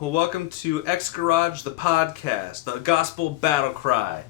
Well, welcome to ExGarage, the podcast, the gospel battle cry.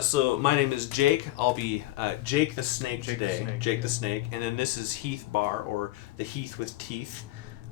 So my name is Jake. I'll be Jake the Snake today. Jake the Snake. And then this is Heath Barr, or the Heath with teeth.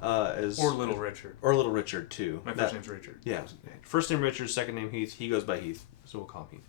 Or Little Richard. Or Little Richard, too. My first name's Richard. Yeah. First name Richard, second name Heath. He goes by Heath, so we'll call him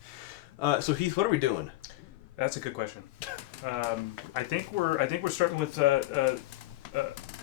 Heath. So Heath, what are we doing? That's a good question. I think we're starting with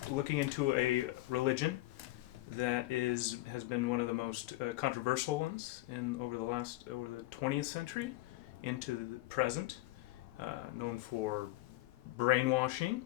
looking into a religion that has been one of the most controversial ones over the 20th century into the present, known for brainwashing,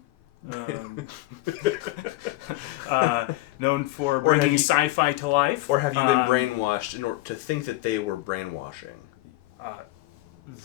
known for bringing sci-fi to life. Or have you been brainwashed in order to think that they were brainwashing?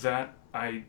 That I'm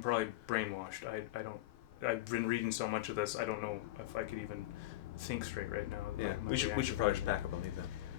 probably brainwashed. I don't. I've been reading so much of this. I don't know if I could even think straight right now. Yeah, we should probably just back up on that.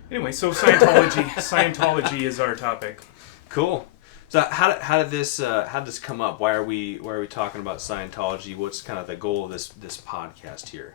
Anyway, so Scientology is our topic. Cool. So how did this come up? Why are we talking about Scientology? What's kind of the goal of this podcast here?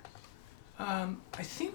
I think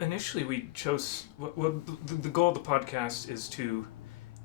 initially we chose the goal of the podcast is to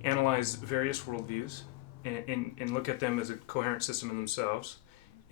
analyze various worldviews and look at them as a coherent system in themselves,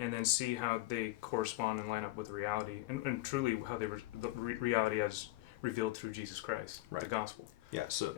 and then see how they correspond and line up with reality, and truly how they were the reality as revealed through Jesus Christ, right. The gospel. Yeah. So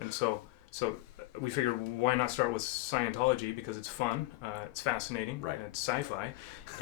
we figured, why not start with Scientology, because it's fun, it's fascinating, right. And it's sci-fi,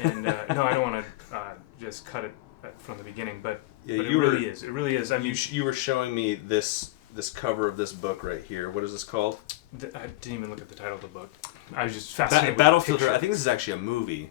and no, I don't want to just cut it from the beginning, but it really is. It really is. I mean, you were showing me this cover of this book right here. What is this called? I didn't even look at the title of the book. I was just fascinated. Battlefield. I think this is actually a movie.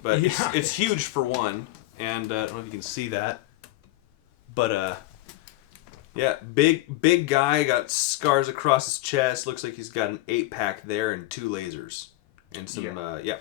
But yeah. It's huge for one, and I don't know if you can see that. But yeah, big guy, got scars across his chest. Looks like he's got an 8-pack there and 2 lasers, and some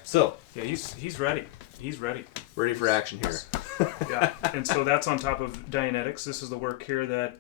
So yeah, he's ready. He's ready. Ready for action here. Yeah, and so that's on top of Dianetics. This is the work here that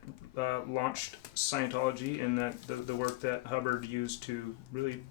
launched Scientology, and that the work that Hubbard used to really.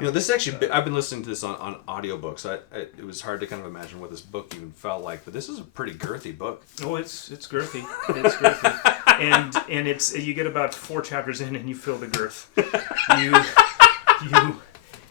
This is actually, I've been listening to this on audiobooks. It was hard to kind of imagine what this book even felt like, but this is a pretty girthy book. Oh, it's girthy. It's girthy. and it's, you get about 4 chapters in and you feel the girth.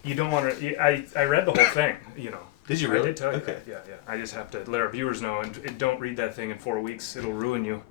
You don't want to, I read the whole thing, Did you really? I did tell you okay. that. Yeah. I just have to let our viewers know, and don't read that thing in 4 weeks. It'll ruin you.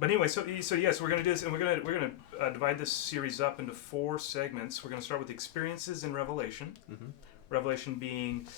But anyway, so yes, we're gonna do this, and we're gonna divide this series up into 4 segments. We're gonna start with experiences in Revelation. Mm-hmm. Revelation being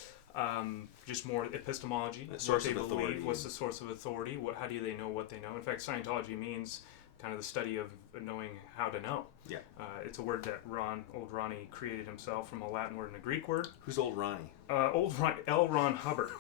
just more epistemology, what they believe, what's the source of authority, how do they know what they know. In fact, Scientology means kind of the study of knowing how to know. Yeah. It's a word that old Ronnie created himself from a Latin word and a Greek word. Who's old Ronnie? L. Ron Hubbard.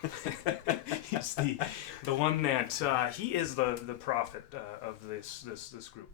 He's the one that he is the prophet of this group.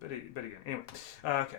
But again, anyway, okay.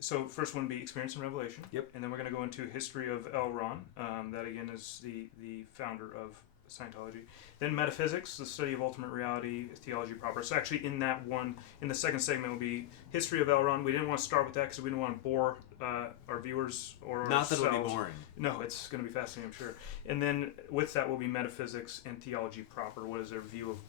So first one would be experience in Revelation. Yep. And then we're going to go into history of L. Ron. That again is the founder of Scientology. Then metaphysics, the study of ultimate reality, theology proper. So actually in the second segment will be history of L. Ron. We didn't want to start with that because we didn't want to bore our viewers or Not ourselves. that it'll be boring. No, it's going to be fascinating, I'm sure. And then with that will be metaphysics and theology proper. What is their view of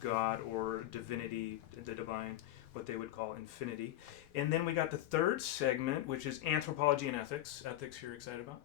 God or divinity, the divine, what they would call infinity. And then we got the third segment, which is anthropology and ethics. Ethics you're excited about?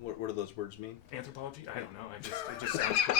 What do those words mean? Anthropology? I don't know. It just sounds cool.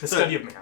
The study of man,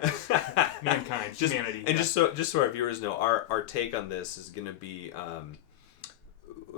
mankind, humanity. And just so our viewers know, our take on this is going to be.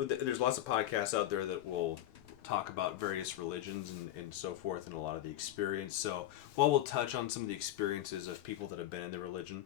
There's lots of podcasts out there that will talk about various religions and so forth, and a lot of the experience. So while we'll touch on some of the experiences of people that have been in the religion,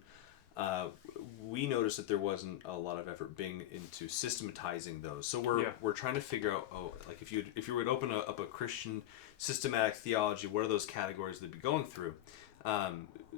we noticed that there wasn't a lot of effort being into systematizing those. So we're trying to figure out, like if you would open up a Christian systematic theology, what are those categories they'd be going through?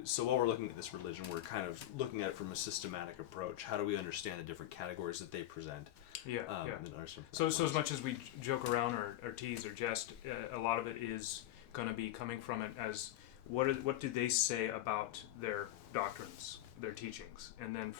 So while we're looking at this religion, we're kind of looking at it from a systematic approach. How do we understand the different categories that they present? Yeah. So as much as we joke around or tease or jest, a lot of it is going to be coming from it as what do they say about their doctrines, their teachings, and then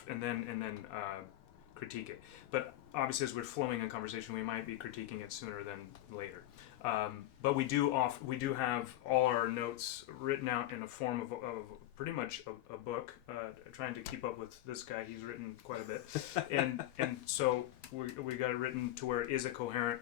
critique it. But obviously, as we're flowing in conversation, we might be critiquing it sooner than later. But we do have all our notes written out in a form of pretty much a book. Trying to keep up with this guy, he's written quite a bit, and so we got it written to where it is a coherent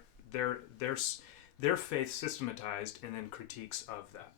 their faith systematized and then critiques of that.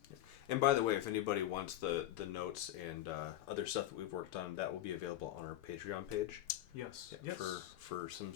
And by the way, if anybody wants the notes and other stuff that we've worked on, that will be available on our Patreon page. Yes. Yeah, yes. For some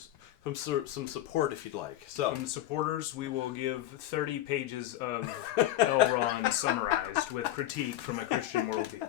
support if you'd like. So from the supporters, we will give 30 pages of L. Ron summarized with critique from a Christian worldview.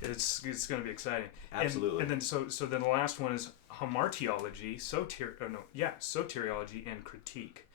It's going to be exciting. Absolutely. And then so then the last one is hamartiology, soteriology, and critique.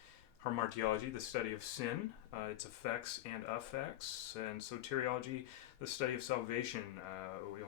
Hamartiology, the study of sin, its effects and effects, and soteriology, the study of salvation.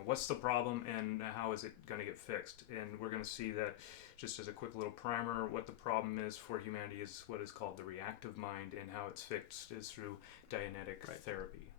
What's the problem and how is it going to get fixed? And we're going to see that, just as a quick little primer, what the problem is for humanity is what is called the reactive mind, and how it's fixed is through Dianetic therapy.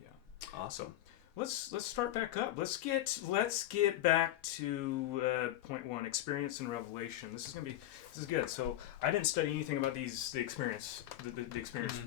Yeah. Awesome. Let's start back up. Let's get back to point one: experience and revelation. This is good. So I didn't study anything about the experience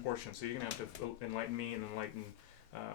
portion. So you're gonna have to enlighten me and enlighten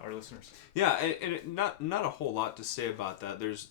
our listeners. Yeah, and not a whole lot to say about that. There's,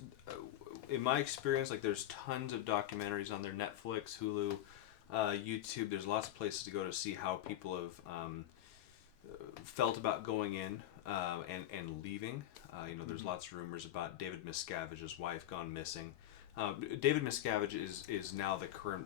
in my experience, there's tons of documentaries on there: Netflix, Hulu, YouTube. There's lots of places to go to see how people have felt about going in and leaving. There's lots of rumors about David Miscavige's wife gone missing. David Miscavige is now the current.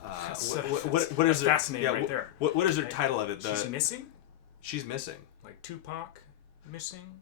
What is fascinating right there? What is her title of it? She's missing. She's missing. Like Tupac missing.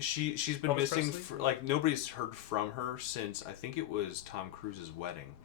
She's been Elvis missing Presley? for nobody's heard from her since I think it was Tom Cruise's wedding.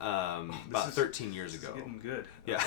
About 13 years ago. Getting good. Yeah.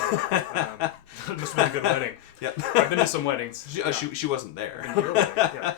Must have been a good wedding. Yep. I've been to some weddings. She wasn't there. Your wedding, yeah.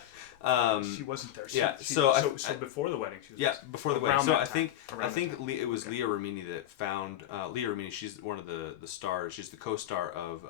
She wasn't there. So before the wedding, she was. Before the wedding. So I think it was Okay. Leah Remini that found Leah Remini. She's one of the stars. She's the co-star of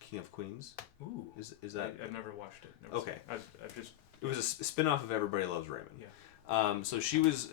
King of Queens. Ooh. Is that? I've never watched it. Okay. I've just. It was a spin-off of Everybody Loves Raymond. Yeah. So she was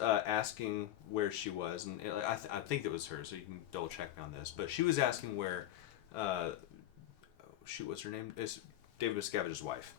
asking where she was, and I think it was her. So you can double check me on this. But she was asking where. What's her name? It's David Miscavige's wife.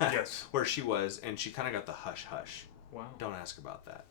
Yes. Where she was, and she kind of got the hush hush. Wow. Don't ask about that.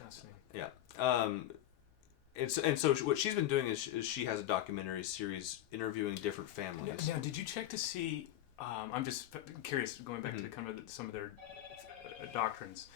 Fascinating. Yeah. And so what she's been doing is she has a documentary series interviewing different families. Now, did you check to see? I'm just curious, going back to some of their doctrines.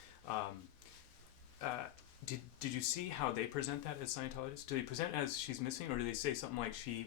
Did you see how they present that as Scientologists? Do they present as she's missing, or do they say something like she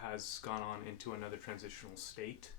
has gone on into another transitional state?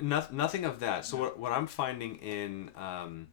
Nothing of that. So what I'm finding in kind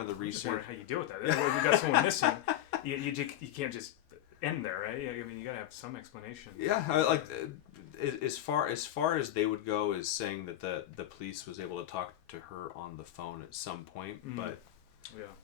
of the research. How you deal with that? We got someone missing. You can't just end there, right? I mean, you gotta have some explanation. Yeah, as far as they would go is saying that the police was able to talk to her on the phone at some point, but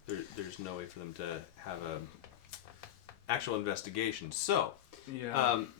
there's no way for them to have a actual investigation. So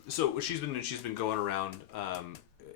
so what she's been going around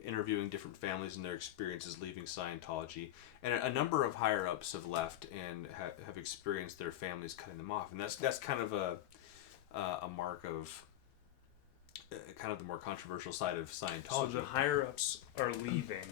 interviewing different families and their experiences leaving Scientology, and a number of higher ups have left and have experienced their families cutting them off, and that's kind of a mark of kind of the more controversial side of Scientology. So the higher ups are leaving.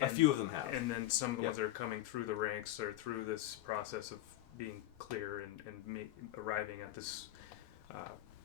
A few of them have, and then some of the ones that are coming through the ranks or through this process of being clear and arriving at this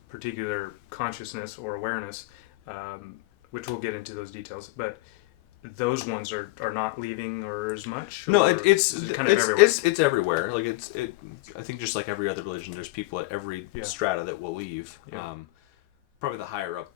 particular consciousness or awareness, which we'll get into those details. But those ones are not leaving or as much. No, it's kind of everywhere. It's everywhere. I think just like every other religion, there's people at every strata that will leave. Yeah. Probably the higher up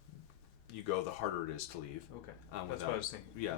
you go, the harder it is to leave. Okay, that's what I was thinking. Yeah,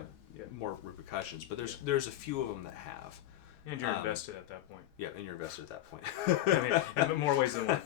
more repercussions. But there's a few of them that have. And you're invested at that point. Yeah, and you're invested at that point. I mean, in more ways than one.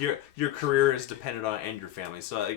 Yeah. Your career is dependent on and your family, so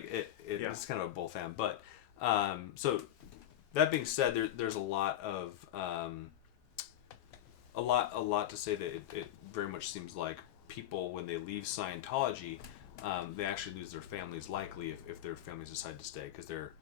it's kind of a both and. But so that being said, there's a lot of a lot to say that it very much seems like people, when they leave Scientology, they actually lose their families, likely if their families decide to stay, because they're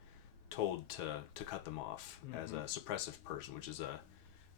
told to cut them off as a suppressive person, which is a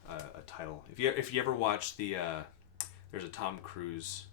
a title. If you ever watch there's a Tom Cruise,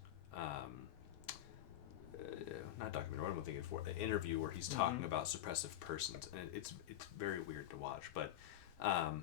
not documentary. What am I thinking for? An interview where he's talking about suppressive persons, and it's very weird to watch. But a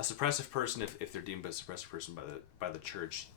suppressive person, if they're deemed a suppressive person by the church,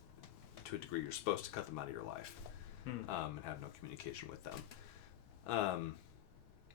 to a degree, you're supposed to cut them out of your life, and have no communication with them.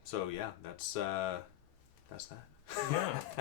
So yeah, that's that.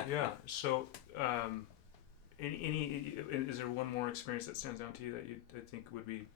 Yeah. So, is there one more experience that stands out to you that I think would be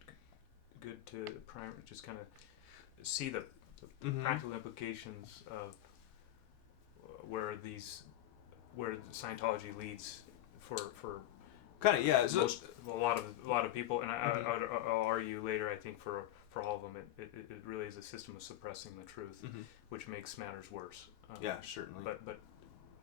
good to just kind of see the practical implications of where Scientology leads for kind of, yeah. So, a lot of people, and I'll argue later. I think for all of them, it really is a system of suppressing the truth, which makes matters worse. Yeah, certainly. But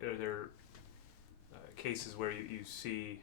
are there cases where you see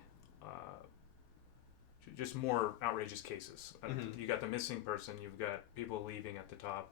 just more outrageous cases? You got the missing person. You've got people leaving at the top.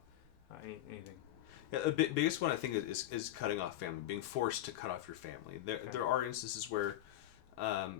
Anything? Yeah, the biggest one I think is cutting off family, being forced to cut off your family. There are instances where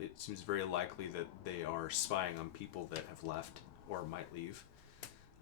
it seems very likely that they are spying on people that have left or might leave.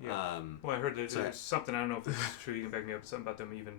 Yeah. Well, I heard there's something, I don't know if this is true, you can back me up, something about them even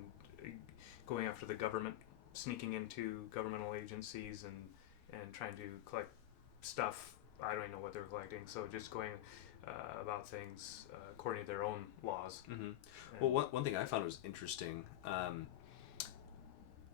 going after the government, sneaking into governmental agencies and trying to collect stuff. I don't even know what they're collecting, so just going about things according to their own laws. Well, one thing I found was interesting,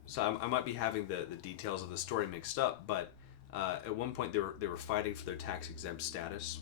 so I might be having the details of the story mixed up, but at one point they were fighting for their tax exempt status,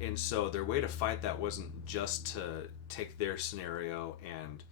and so their way to fight that wasn't just to take their scenario and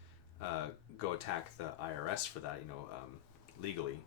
go attack the IRS for that, legally,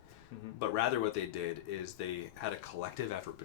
but rather what they did is they had a collective effort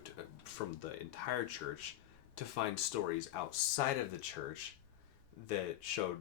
from the entire church to find stories outside of the church that showed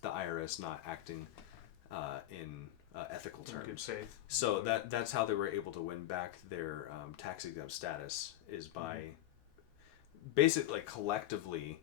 the IRS not acting in ethical terms. Good faith. So that's how they were able to win back their tax exempt status, is by basically collectively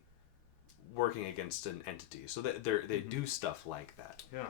working against an entity. So they do stuff like that. Yeah.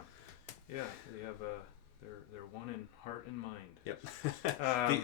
They have they're one in heart and mind. Yep.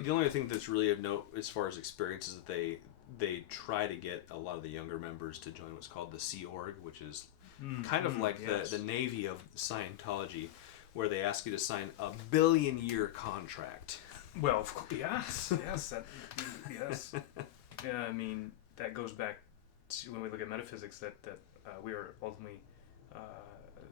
The only thing that's really of note as far as experience is that they try to get a lot of the younger members to join what's called the Sea Org, which is kind of like the Navy of Scientology, where they ask you to sign a 1 billion-year contract. Well, of course, yes. Yes. Yeah, I mean, that goes back to when we look at metaphysics, that we are ultimately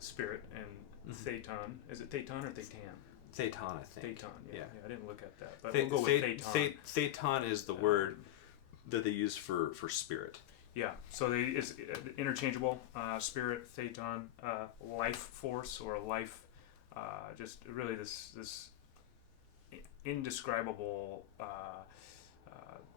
spirit and Thetan. Is it Thetan or Thetan? Thetan, I think. Thetan, yeah. I didn't look at that, but we'll go with Thetan. Thetan is the word that they use for spirit. Yeah, so it's interchangeable. Spirit, Thetan, life force, or life, just really this indescribable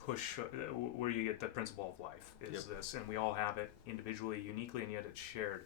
push where you get the principle of life is this, and we all have it individually, uniquely, and yet it's shared.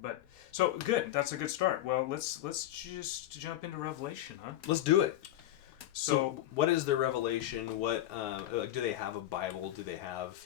But so good. That's a good start. Well, let's just jump into Revelation, huh? Let's do it. So what is their revelation? What do they have a Bible? Do they have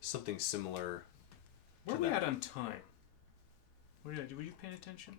something similar? Where are we at on time? Were you paying attention?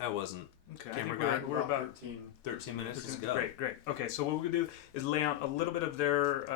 I wasn't. Okay. Camera I think guy? we're about 13 minutes. Let's go. Great. Okay, so what we're gonna do is lay out a little bit of their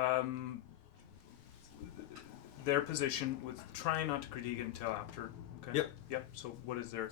position, with trying not to critique it until after. Okay. Yep. So what is their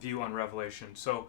view on Revelation? So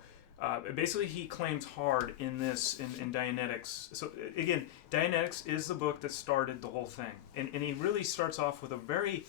basically, he claims hard in Dianetics. So again, Dianetics is the book that started the whole thing, and he really starts off with a very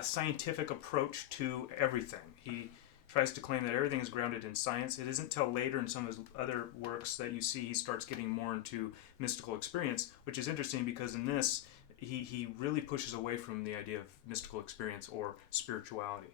scientific approach to everything. He tries to claim that everything is grounded in science. It isn't till later in some of his other works that you see he starts getting more into mystical experience, which is interesting because in this, he really pushes away from the idea of mystical experience or spirituality.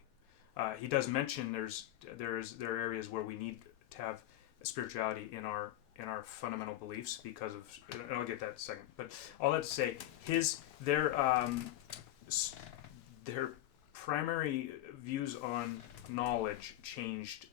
He does mention there are areas where we need to have spirituality in our fundamental beliefs because of, and I'll get that in a second. But all that to say, their primary views on knowledge changed,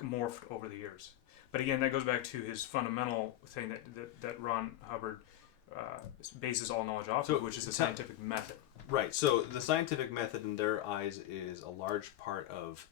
morphed over the years. But again, that goes back to his fundamental thing that Ron Hubbard bases all knowledge off of, which is the scientific method. Right. So the scientific method in their eyes is a large part of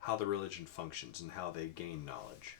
how the religion functions and how they gain knowledge.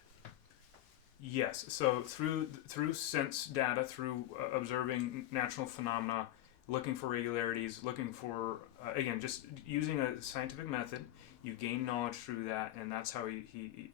Yes. So through sense data, through observing natural phenomena, looking for regularities, looking for again, just using a scientific method, you gain knowledge through that, and that's how he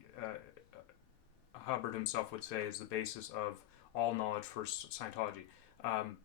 Hubbard himself would say is the basis of all knowledge for Scientology. Um,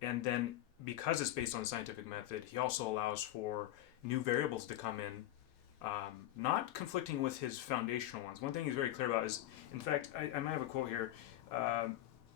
and then because it's based on a scientific method, he also allows for new variables to come in, not conflicting with his foundational ones. One thing he's very clear about is, in fact, I might have a quote here.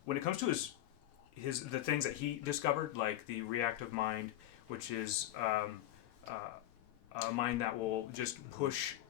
When it comes to the things that he discovered, like the reactive mind, which is a mind that will just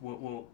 will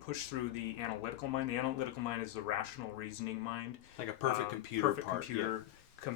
push through the analytical mind. The analytical mind is the rational reasoning mind. Like a perfect computer perfect part. computer. Yeah.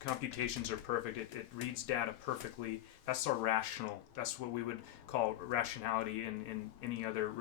Computations are perfect. It reads data perfectly. That's our rational. That's what we would call rationality in any other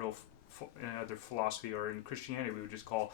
other philosophy, or in Christianity we would just call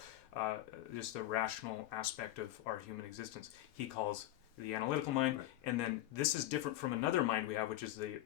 just the rational aspect of our human existence. He calls the analytical mind, right. And then this is different from another mind we have, which is the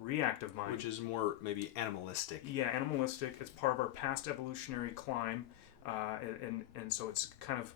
reactive mind, which is more maybe animalistic. Yeah, animalistic. It's part of our past evolutionary climb, and so it's kind of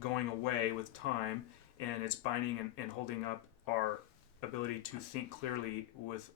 going away with time, and it's binding and holding up our ability to think clearly with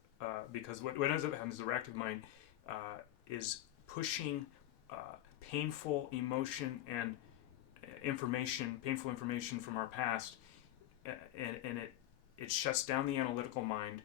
because what ends up happening is the reactive mind is pushing painful emotion and painful information from our past, and it shuts down the analytical mind,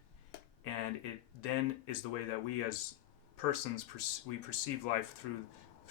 and it then is the way that we as persons we perceive life through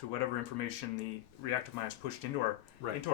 whatever information the reactive mind has pushed into our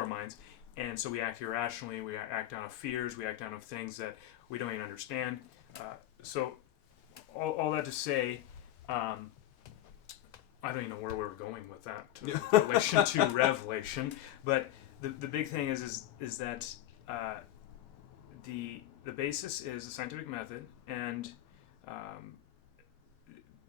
minds, and so we act irrationally. We act out of fears. We act out of things that we don't even understand. So all that to say, I don't even know where we're going with that in relation to revelation, but the big thing is that the basis is a scientific method, and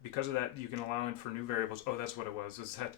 because of that, you can allow in for new variables. Oh, that's what it was. Is that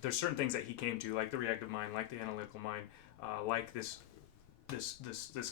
there's certain things that he came to, like the reactive mind, like the analytical mind, like this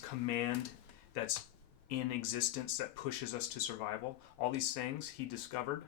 command that's in existence that pushes us to survival. All these things he discovered,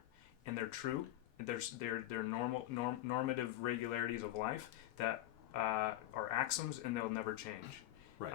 and they're true. They're normative regularities of life that are axioms, and they'll never change. Right.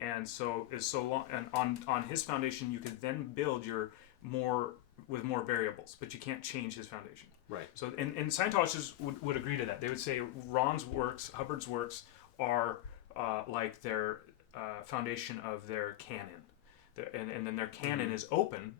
And so is so long, and on his foundation, you can then build with more variables, but you can't change his foundation. Right. So and Scientologists would agree to that. They would say Ron's works, Hubbard's works, are like their foundation of their canon, and then their canon is open.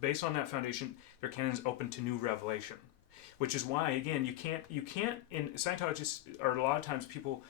Based on that foundation, their canon is open to new revelation, which is why, again, you can't in Scientologists, or a lot of times people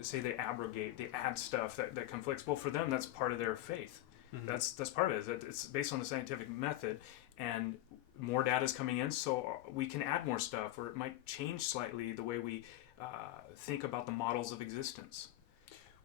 say they abrogate, they add stuff that conflicts. Well, for them, that's part of their faith. Mm-hmm. That's part of it. It's based on the scientific method, and more data is coming in, so we can add more stuff, or it might change slightly the way we think about the models of existence.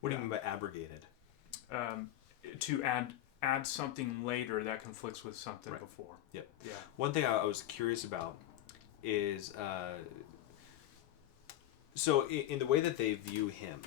What do you mean by abrogated? To add something later that conflicts with something before. Yep. Yeah. One thing I was curious about is so in the way that they view him,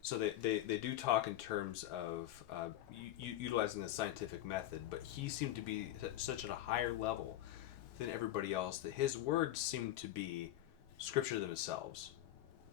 so they do talk in terms of utilizing the scientific method, but he seemed to be such at a higher level than everybody else that his words seem to be scripture themselves.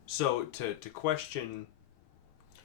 So to question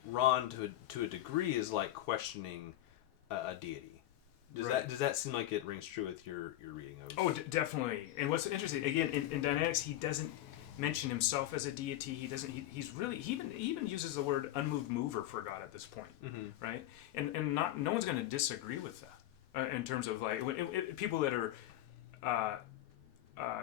Ron to a degree is like questioning a deity. Does that seem like it rings true with your reading of? Oh, definitely. And what's interesting, again, in Dynamics, he doesn't mention himself as a deity. He doesn't. He even uses the word unmoved mover for God at this point, right? And no one's going to disagree with that in terms of like people that are.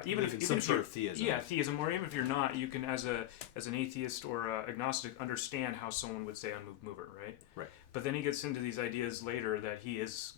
Even if sort of theism. Yeah, theism, or even if you're not, you can, as an atheist or agnostic, understand how someone would say unmoved mover, right? Right. But then he gets into these ideas later that he is,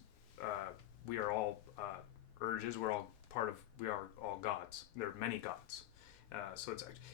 we are all urges, we are all gods. There are many gods. So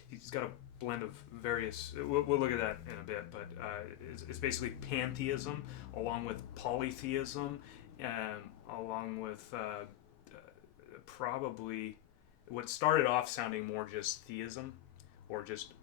he's got a blend of various. We'll look at that in a bit, but it's basically pantheism along with polytheism, along with probably what started off sounding more just theism, or just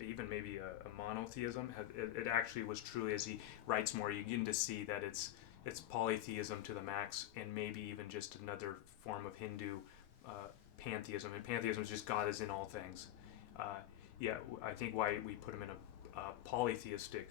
even maybe a monotheism. It actually was truly, as he writes more, you begin to see that it's polytheism to the max, and maybe even just another form of Hindu pantheism, and pantheism is just God is in all things. I think why we put him in a polytheistic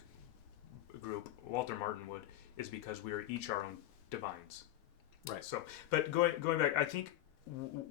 group, Walter Martin would, is because we are each our own divines. Right. So, but going back, I think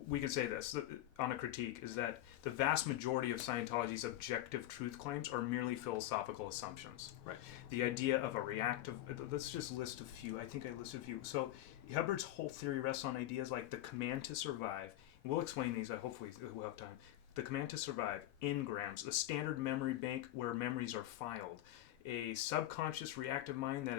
we could say this on a critique, is that the vast majority of Scientology's objective truth claims are merely philosophical assumptions. Right. The idea of a reactive, let's just list a few. I think I listed a few. So Hubbard's whole theory rests on ideas like the command to survive. We'll explain these, hopefully we'll have time. The command to survive, engrams, a standard memory bank where memories are filed, a subconscious reactive mind that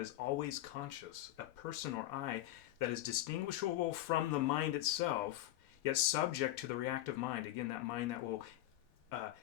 is always conscious, a person or I that is distinguishable from the mind itself, yet subject to the reactive mind. Again, that mind that will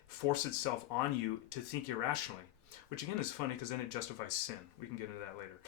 force itself on you to think irrationally, which again is funny because then it justifies sin. We can get into that later.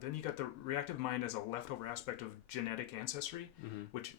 Then you got the reactive mind as a leftover aspect of genetic ancestry,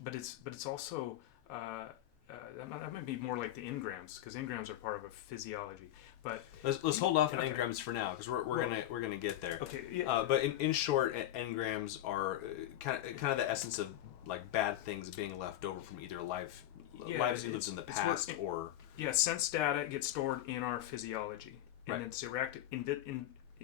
but it's also that might be more like the engrams, because engrams are part of a physiology. But let's hold off on engrams for now, because we're gonna get there. Okay. Yeah. But in short, engrams are kind of the essence of like bad things being left over from either lives you lived in the past or sense data gets stored in our physiology, and it's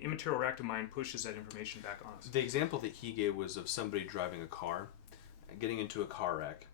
immaterial reactive mind pushes that information back on us. The example that he gave was of somebody driving a car, getting into a car wreck,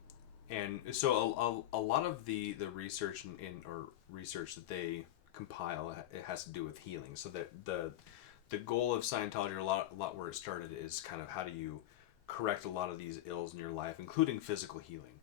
and so a lot of the research or research that they compile, it has to do with healing. So that the goal of Scientology, or a lot where it started, is kind of how do you correct a lot of these ills in your life, including physical healing.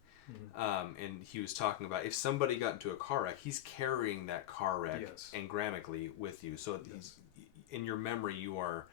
And he was talking about if somebody got into a car wreck, he's carrying that car wreck engramically with you. So in your memory, you are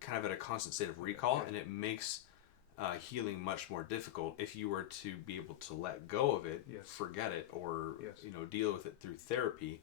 kind of at a constant state of recall, and it makes healing much more difficult. If you were to be able to let go of it, forget it, or deal with it through therapy,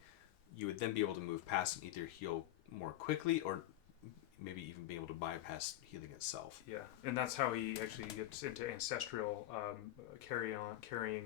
you would then be able to move past and either heal more quickly or maybe even be able to bypass healing itself. Yeah, and that's how he actually gets into ancestral carrying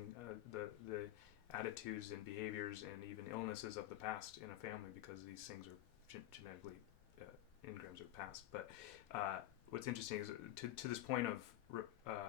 the attitudes and behaviors and even illnesses of the past in a family, because these things are genetically engrams are passed. But what's interesting is to this point of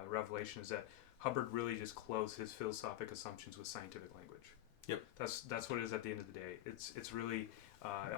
revelation is that Hubbard really just closed his philosophic assumptions with scientific language. Yep. That's what it is at the end of the day. It's really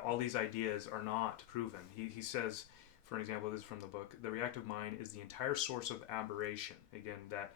all these ideas are not proven. He says, for an example, this is from the book, the reactive mind is the entire source of aberration. Again, that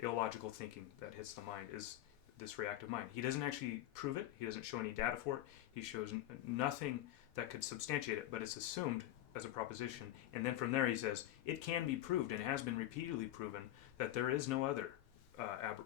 illogical thinking that hits the mind is this reactive mind. He doesn't actually prove it. He doesn't show any data for it. He shows nothing that could substantiate it, but it's assumed as a proposition. And then from there he says, it can be proved and has been repeatedly proven that there is no other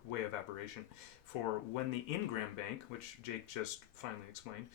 way of aberration. For when the engram bank, which Jake just finally explained,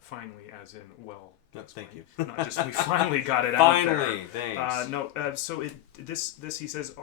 finally as in well, thank you. Not just we finally got it finally, out there. Thanks. So this he says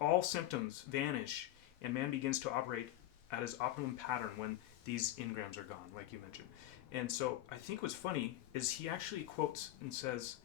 all symptoms vanish and man begins to operate at his optimum pattern when these engrams are gone, like you mentioned. And so I think what's funny is he actually quotes and says,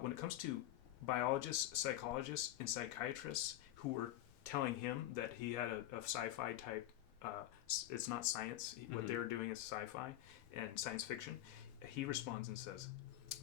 when it comes to biologists, psychologists, and psychiatrists who were telling him that he had a sci-fi type, it's not science, what they were doing is sci-fi and science fiction, he responds and says,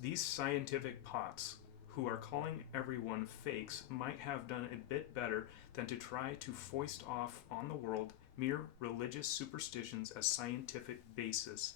these scientific pots who are calling everyone fakes might have done a bit better than to try to foist off on the world mere religious superstitions as scientific basis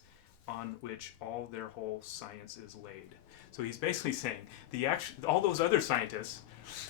on which all their whole science is laid. So he's basically saying all those other scientists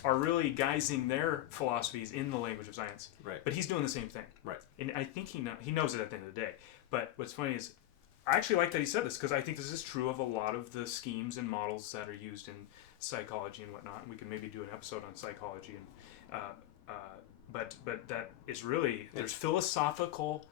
are really guising their philosophies in the language of science. Right. But he's doing the same thing. Right. And I think he knows it at the end of the day. But what's funny is, I actually like that he said this, because I think this is true of a lot of the schemes and models that are used in psychology and whatnot. And we can maybe do an episode on psychology. And but that is really, there's philosophical.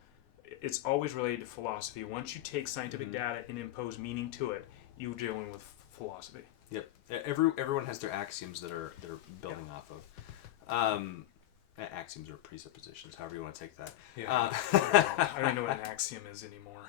It's always related to philosophy. Once you take scientific data and impose meaning to it, you're dealing with philosophy. Yep. Everyone has their axioms that are building off of. Axioms or presuppositions, however you want to take that. Yeah. I don't know what an axiom is anymore.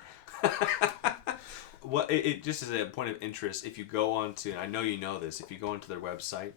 Well, it just as a point of interest, if you go on to, and I know you know this, if you go onto their website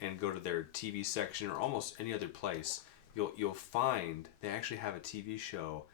and go to their TV section or almost any other place, you'll find they actually have a TV show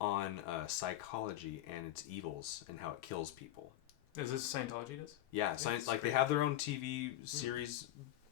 on psychology and its evils and how it kills people. Is this Scientology does? Yeah, science. Like they have their own TV series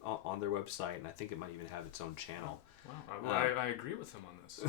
on their website, and I think it might even have its own channel. Wow, I agree with them on this.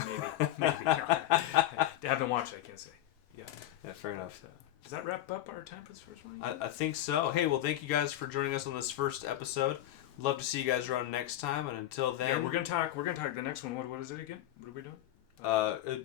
Maybe. I haven't watched it, I can't say. Yeah, fair enough. Does that wrap up our time for this first one? I think so. Hey, well, thank you guys for joining us on this first episode. Love to see you guys around next time, and until then, yeah, we're gonna talk the next one. What is it again? What are we doing?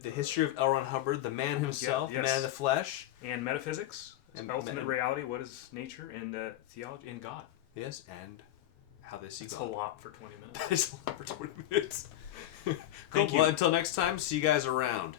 The history of L. Ron Hubbard, the man himself, the man in the flesh, and metaphysics, and ultimate reality. What is nature and theology and God? Yes, and how they see God. That's a lot for 20 minutes. That is a lot for 20 minutes. Cool. Thank you. Well, until next time, see you guys around.